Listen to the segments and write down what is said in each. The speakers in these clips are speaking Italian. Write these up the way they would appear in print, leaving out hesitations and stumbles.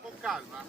Con calma.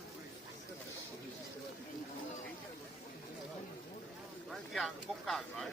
Vai piano, con calma,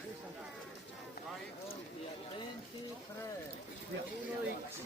Vai. 23, 1x.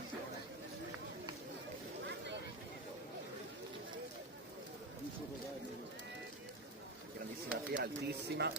Grandissima fiera, altissima.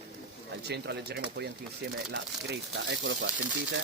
Al centro leggeremo poi anche insieme la scritta. Eccolo qua, sentite?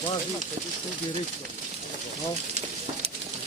Quasi sul diritto, no?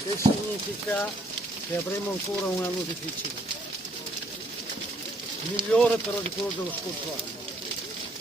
Che significa che avremo ancora un anno difficile, migliore però di quello dello scorso anno.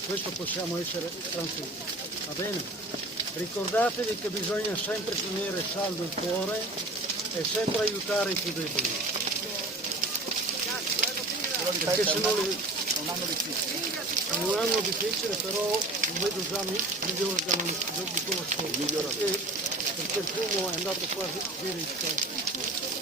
Questo possiamo essere tranquilli, va bene? Ricordatevi che bisogna sempre tenere saldo il cuore e sempre aiutare i più deboli. Perché se no un anno difficile. è un anno difficile, però lo vedo già migliore di quello scorso, perché il fumo è andato quasi diritto,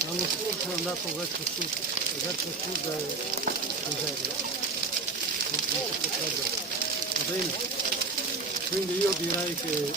l'anno scorso è andato verso sud è serio, non si potrebbe, va bene? Quindi io direi che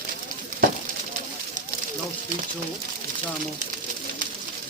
l'auspicio, diciamo,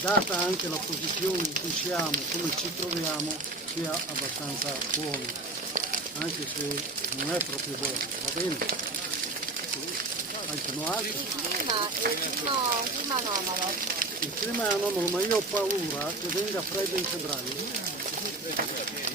data anche la posizione in cui siamo, come ci troviamo, sia abbastanza buono, anche se non è proprio buono, va bene? Anche noi il clima è anomalo. il clima è anomalo, ma io ho paura che venga freddo in febbraio,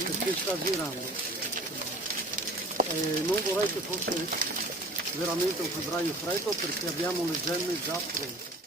perché sta girando. E non vorrei che fosse veramente un febbraio freddo, perché abbiamo le gemme già pronte.